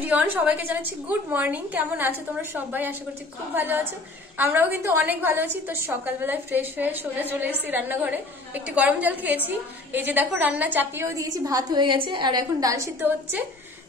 Everyone, সবাইকে জানাচ্ছি good morning. কেমন আছো তোমরা সবাই? আশা করছি খুব ভালো আছো। আমরাও কিন্তু অনেক ভালো আছি। তো সকালবেলায় ফ্রেশ হয়ে সোজা চলে এসেছি রান্নাঘরে, একটু গরম জল খেয়েছি। এই যে দেখো রান্না চাপিয়েও দিয়েছি, ভাত হয়ে গেছে আর এখন ডাল সিদ্ধ হচ্ছে।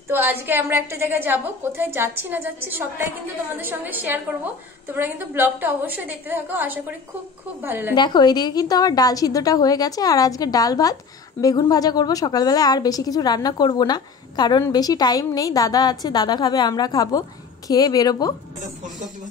তো আজকে আমরা একটা জায়গায় যাব, কোথায় যাচ্ছি না যাচ্ছি সবটাই কিন্তু তোমাদের সঙ্গে শেয়ার করব। তোমরা কিন্তু ব্লগটা অবশ্যই দেখতে থাকো, আশা করি খুব খুব ভালো লাগবে। দেখো এইদিকে কিন্তু আমার ডাল সিদ্ধটা হয়ে গেছে আর আজকে ডাল ভাত বেগুন ভাজা করব সকালবেলায়। আর বেশি কিছু রান্না করব না, কারণ বেশি টাইম নেই। দাদা আছে, দাদা খাবে, আমরা খাবো, খেয়ে বেরোবো।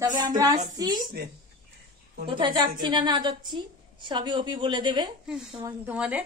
তবে আমরা আসছি, কোথায় যাচ্ছি না না যাচ্ছি সবই ওপি বলে দেবে তোমাদের।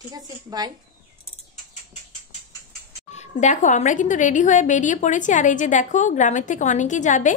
ঠিক আছে, বাই। দেখো আমরা কিন্তু রেডি হয়ে বেরিয়ে পড়েছি। আর এই যে দেখো গ্রামের থেকে অনেকেই যাবে,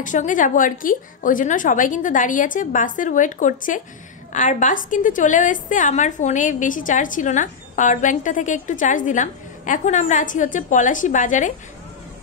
একসঙ্গে যাব আর কি। ওই জন্য সবাই কিন্তু দাঁড়িয়ে আছে, বাসের ওয়েট করছে। আর বাস কিন্তু চলেও এসছে। আমার ফোনে বেশি চার্জ ছিল না, পাওয়ার ব্যাংকটা থেকে একটু চার্জ দিলাম। এখন আমরা আছি হচ্ছে পলাশী বাজারে।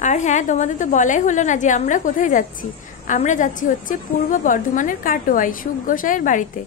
আর হ্যাঁ, তোমাদের তো বলাই হলো না যে আমরা কোথায় যাচ্ছি। আমরা যাচ্ছি হচ্ছে পূর্ব বর্ধমানের কাটোয়ায় সুখ গোসাইয়ের বাড়িতে।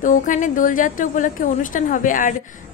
তো ওখানে দোলযাত্রা উপলক্ষে অনুষ্ঠান হবে আর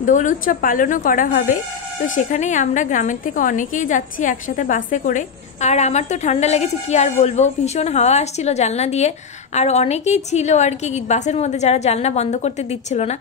দোল উৎসব পালনও করা হবে। তো সেখানেই আমরা গ্রামের থেকে অনেকেই যাচ্ছি একসাথে বাসে করে। আর আমার তো ঠান্ডা লেগেছে, কি আর বলবো, ভীষণ হাওয়া আসছিল জানলা দিয়ে। আর অনেকেই ছিল আর কি বাসের মধ্যে যারা জানলা বন্ধ করতে দিচ্ছিল না,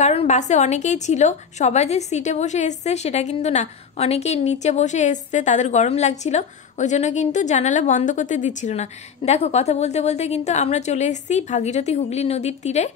কারণ বাসে অনেকেই ছিল। সবাই যে সিটে বসে এসছে সেটা কিন্তু না, অনেকেই নিচে বসে এসছে, তাদের গরম লাগছিল, ওই জন্য কিন্তু জানালা বন্ধ করতে দিচ্ছিল না। দেখো কথা বলতে বলতে কিন্তু আমরা চলে এসেছি ভাগীরথী হুগলি নদীর তীরে।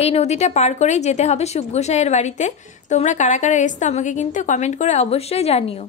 এই নদীটা পার করেই যেতে হবে সুখ গোসাইয়ের বাড়িতে। তোমরা কারা কারা এসছো আমাকে কিন্তু কমেন্ট করে অবশ্যই জানিও।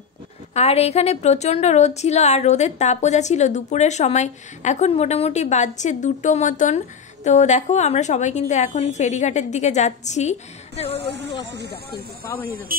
আর এখানে প্রচণ্ড রোদ ছিল আর রোদের তাপও যা ছিল দুপুরের সময়। এখন মোটামুটি বাজছে 2টো মতন। তো দেখো আমরা সবাই কিন্তু এখন ফেরিঘাটের দিকে যাচ্ছি। ওইগুলো অসুবিধা, কিন্তু পা ভেঙে যাবে,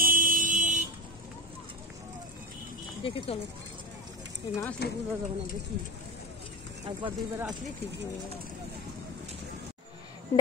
দেখে চলো। না আসলে বুঝতে যাবে না, দেখি একবার দুইবার আসলে ঠিক হয়ে যাবে।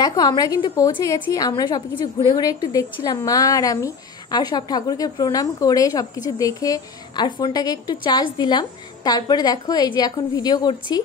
দেখো আমরা কিন্তু পৌঁছে গেছি। আমরা সব কিছু ঘুরে ঘুরে একটু দেখছিলাম, মা আর আমি। আর সব ঠাকুরকে প্রণাম করে সব কিছু দেখে আর ফোনটাকে একটু চার্জ দিলাম। তারপরে দেখো এই যে এখন ভিডিও করছি।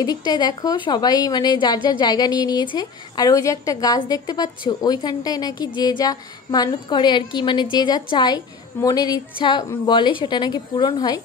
এদিকটায় দেখো সবাই মানে যার যার জায়গা নিয়ে নিয়েছে। আর ওই যে একটা গাছ দেখতে পাচ্ছ, ওইখানটায় নাকি যে যা মানত করে আর কি, মানে যে যা চায়, মনের ইচ্ছা বলে, সেটা নাকি পূরণ হয়।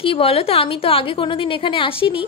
কি বলো তো, আমি তো আগে কোনোদিন এখানে আসিনি।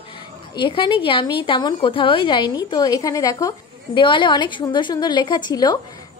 এখানে গিয়ে আমি তেমন কোথাওই যাইনি। তো এখানে দেখো দেওয়ালে অনেক সুন্দর সুন্দর লেখা ছিল,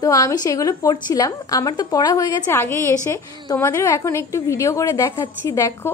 তো আমি সেগুলো পড়ছিলাম। আমার তো পড়া হয়ে গেছে আগেই এসে, তোমাদেরও এখন একটু ভিডিও করে দেখাচ্ছি। দেখো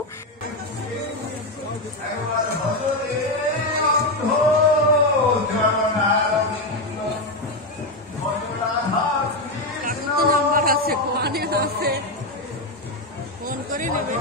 নাম্বার আছে, ফোনে আছে, ফোন করে নেবে।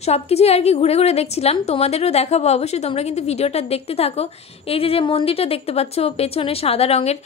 সবকিছুই আর কি ঘুরে ঘুরে দেখছিলাম, তোমাদেরও দেখাবো অবশ্যই। তোমরা কিন্তু ভিডিওটা দেখতে থাকো। এই যে যে মন্দিরটা দেখতে পাচ্ছ পেছনে সাদা রঙের,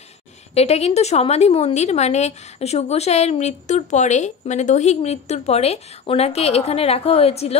এটা কিন্তু সমাধি মন্দির। মানে সুখ গোসাইয়ের মৃত্যুর পরে, মানে দৈহিক মৃত্যুর পরে ওনাকে এখানে রাখা হয়েছিল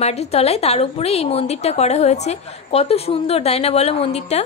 মাটির তলায়, তার উপরে এই মন্দিরটা করা হয়েছে। কত সুন্দর তাই না বলো মন্দিরটা?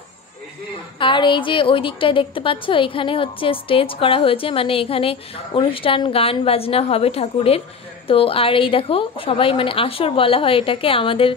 আর এই যে ওই দিকটায় দেখতে পাচ্ছ, এখানে হচ্ছে স্টেজ করা হয়েছে, মানে এখানে অনুষ্ঠান গান বাজনা হবে ঠাকুরের। তো আর এই দেখো সবাই মানে আসর বলা হয় এটাকে, আমাদের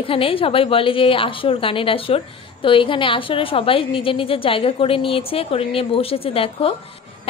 এখানে সবাই বলে যে আসর, গানের আসর। তো এখানে আসরে সবাই নিজের নিজের জায়গা করে নিয়ে বসেছে। দেখো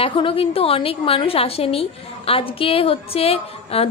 এখনও কিন্তু অনেক মানুষ আসেনি। আজকে হচ্ছে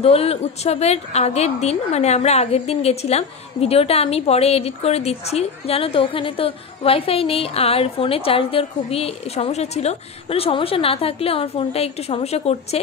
দোল উৎসবের আগের দিন, মানে আমরা আগের দিন গেছিলাম। ভিডিওটা আমি পরে এডিট করে দিচ্ছি। জানো তো ওখানে তো ওয়াইফাই নেই আর ফোনে চার্জ দেওয়ার খুবই সমস্যা ছিল। মানে সমস্যা না থাকলেও আমার ফোনটা একটু সমস্যা করছে,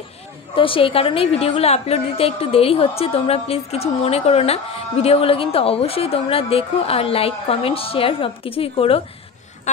তো সেই কারণেই ভিডিওগুলো আপলোড দিতে একটু দেরি হচ্ছে। তোমরা প্লিজ কিছু মনে করো না। ভিডিওগুলো কিন্তু অবশ্যই তোমরা দেখো আর লাইক কমেন্ট শেয়ার সব কিছুই করো।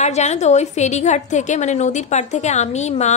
আর জানো তো ওই ফেরিঘাট থেকে, মানে নদীর পাড় থেকে আমি, মা,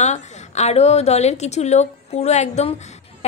আরও দলের কিছু লোক পুরো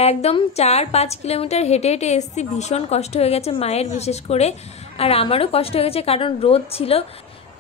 একদম 4-5 কিলোমিটার হেঁটে হেঁটে এসেছি। ভীষণ কষ্ট হয়ে গেছে মায়ের বিশেষ করে, আর আমারও কষ্ট হয়ে গেছে, কারণ রোদ ছিল,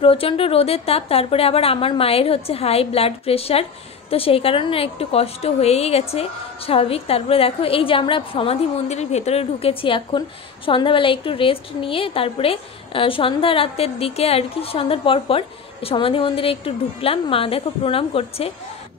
প্রচণ্ড রোদের তাপ। তারপরে আবার আমার মায়ের হচ্ছে হাই ব্লাড প্রেশার, তো সেই কারণে একটু কষ্ট হয়েই গেছে স্বাভাবিক। তারপরে দেখো এই যে আমরা সমাধি মন্দিরের ভেতরে ঢুকেছি এখন। সন্ধ্যাবেলা একটু রেস্ট নিয়ে তারপরে সন্ধ্যা রাতের দিকে আর কি, সন্ধ্যার পর সমাধি মন্দিরে একটু ঢুকলাম। মা দেখো প্রণাম করছে।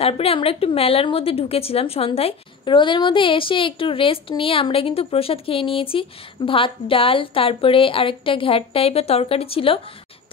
তারপরে আমরা একটু মেলার মধ্যে ঢুকেছিলাম সন্ধ্যায়। রোদের মধ্যে এসে একটু রেস্ট নিয়ে আমরা কিন্তু প্রসাদ খেয়ে নিয়েছি, ভাত ডাল, তারপরে আরেকটা ঘ্যাট টাইপের তরকারি ছিল,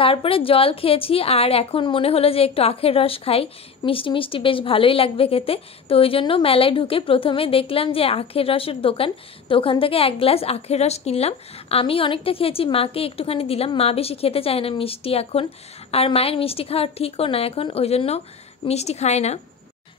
তারপরে জল খেয়েছি। আর এখন মনে হলো যে একটু আখের রস খাই, মিষ্টি মিষ্টি বেশ ভালোই লাগবে খেতে। তো ওই জন্য মেলায় ঢুকে প্রথমে দেখলাম যে আখের রসের দোকান, তো ওখান থেকে 1 গ্লাস আখের রস কিনলাম। আমি অনেকটা খেয়েছি, মাকে একটুখানি দিলাম, মা বেশি খেতে চায় না মিষ্টি এখন, আর মায়ের মিষ্টি খাওয়া ঠিকও না এখন, ওই জন্য মিষ্টি খায় না।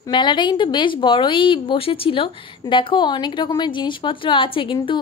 মেলাটা কিন্তু বেশ বড়ই বসেছিল, দেখো অনেক রকমের জিনিসপত্র আছে, কিন্তু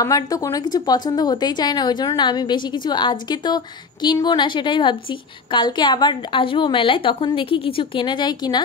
আমার তো কোনো কিছু পছন্দ হতেই চায় না, ওই জন্য না আমি বেশি কিছু আজকে তো কিনবো না, সেটাই ভাবছি। কালকে আবার আসবো মেলায়, তখন দেখি কিছু কেনা যায় কিনা।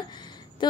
তো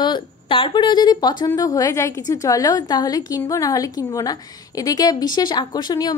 তারপরেও যদি পছন্দ হয়ে যায় কিছু, চলো তাহলে কিনবো, না হলে কিনবো না। এদিকে বিশেষ আকর্ষণীয়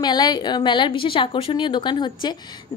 মেলার বিশেষ আকর্ষণীয় দোকান হচ্ছে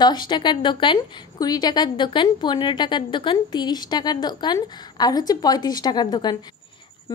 10 টাকার দোকান, 20 টাকার দোকান, 15 টাকার দোকান, 30 টাকার দোকান, আর হচ্ছে 35 টাকার দোকান।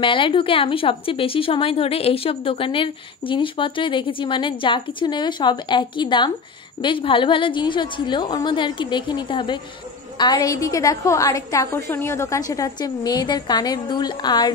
মেলায় ঢুকে আমি সবচেয়ে বেশি সময় ধরে এইসব দোকানের জিনিসপত্রই দেখেছি, মানে যা কিছু নেবে সব একই দাম। বেশ ভালো ভালো জিনিসও ছিল ওর মধ্যে, আর কি দেখে নিতে হবে। আর এইদিকে দেখো আরেকটা আকর্ষণীয় দোকান, সেটা হচ্ছে মেয়েদের কানের দুল আর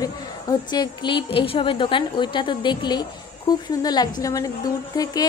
হচ্ছে ক্লিপ এইসবের দোকান। ওইটা তো দেখলেই খুব সুন্দর লাগছিল, মানে দূর থেকে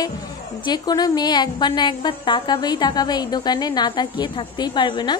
যে কোনো মেয়ে একবার না একবার তাকাবে এই দোকানে, না তাকিয়ে থাকতেই পারবে না।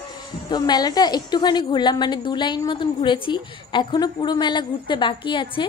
তো মেলাটা একটুখানি ঘুরলাম, মানে 2 লাইন মতন ঘুরেছি, এখনও পুরো মেলা ঘুরতে বাকি আছে।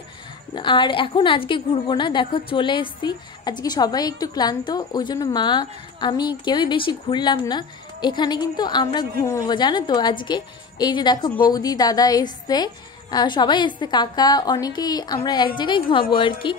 আর এখন আজকে ঘুরবো না, দেখো চলে এসছি, আজকে সবাই একটু ক্লান্ত, ওই জন্য মা আমি কেউই বেশি ঘুরলাম না। এখানে কিন্তু আমরা ঘুমবো জানো তো আজকে। এই যে দেখো বৌদি দাদা এসছে, সবাই এসছে, কাকা, অনেকেই, আমরা এক জায়গায় ঘুমাবো আর কি,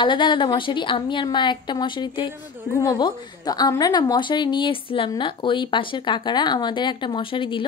আলাদা আলাদা মশারি, আমি আর মা একটা মশারিতে ঘুমাবো। তো আমরা না মশারি নিয়ে এসছিলাম না, ওই পাশের কাকারা আমাদের একটা মশারি দিল,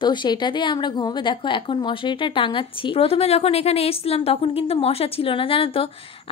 তো সেইটাতে আমরা ঘুমাবো। দেখো এখন মশারিটা টাঙাচ্ছি। প্রথমে যখন এখানে এসছিলাম তখন কিন্তু মশা ছিল না জানো তো,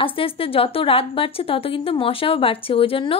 আস্তে আস্তে যত রাত বাড়ছে তত কিন্তু মশাও বাড়ছে, ওই জন্য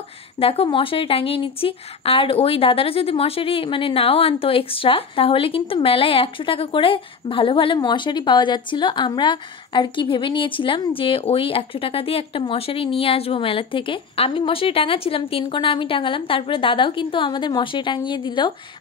দেখো মশারি টাঙিয়ে নিচ্ছি। আর ওই দাদারা যদি মশারি মানে নাও আনতো এক্সট্রা, তাহলে কিন্তু মেলায় 100 টাকা করে ভালো ভালো মশারি পাওয়া যাচ্ছিল। আমরা আর কি ভেবে নিয়েছিলাম যে ওই 100 টাকা দিয়ে একটা মশারি নিয়ে আসবো মেলা থেকে। আমি মশারি টাঙাচ্ছিলাম, 3 কোণা আমি টাঙালাম, তারপরে দাদাও কিন্তু আমাদের মশারি টাঙিয়ে দিল,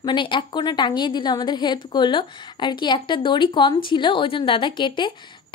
মানে 1 কোণা টাঙিয়ে দিল, আমাদের হেল্প করলো আর কি। একটা দড়ি কম ছিল, ওই জন্য দাদা কেটে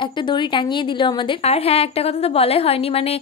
একটা দড়ি টাঙিয়ে দিল আমাদের। আর হ্যাঁ, একটা কথা তো বলাই হয়নি, মানে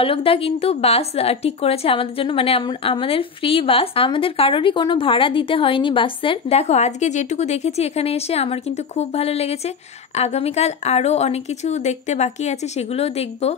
অলোকদা কিন্তু বাস ঠিক করেছে আমাদের জন্য, মানে আমাদের ফ্রি বাস, আমাদের কারোরই কোনো ভাড়া দিতে হয়নি বাসের। দেখো আজকে যেটুকু দেখেছি এখানে এসে আমার কিন্তু খুব ভালো লেগেছে। আগামীকাল আরও অনেক কিছু দেখতে বাকি আছে, সেগুলোও দেখবো,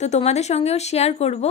তো তোমাদের সঙ্গেও শেয়ার করব।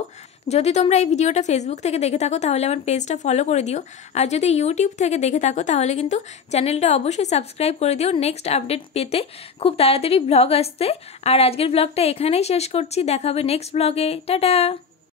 যদি তোমরা এই ভিডিওটা ফেসবুক থেকে দেখে থাকো তাহলে আমার পেজটা ফলো করে দিও, আর যদি ইউটিউব থেকে দেখে থাকো তাহলে কিন্তু চ্যানেলটা অবশ্যই সাবস্ক্রাইব করে দিও নেক্সট আপডেট পেতে। খুব তাড়াতাড়ি ব্লগ আসছে। আর আজকের ব্লগটা এখানেই শেষ করছি, দেখা হবে নেক্সট ব্লগে, টাটা।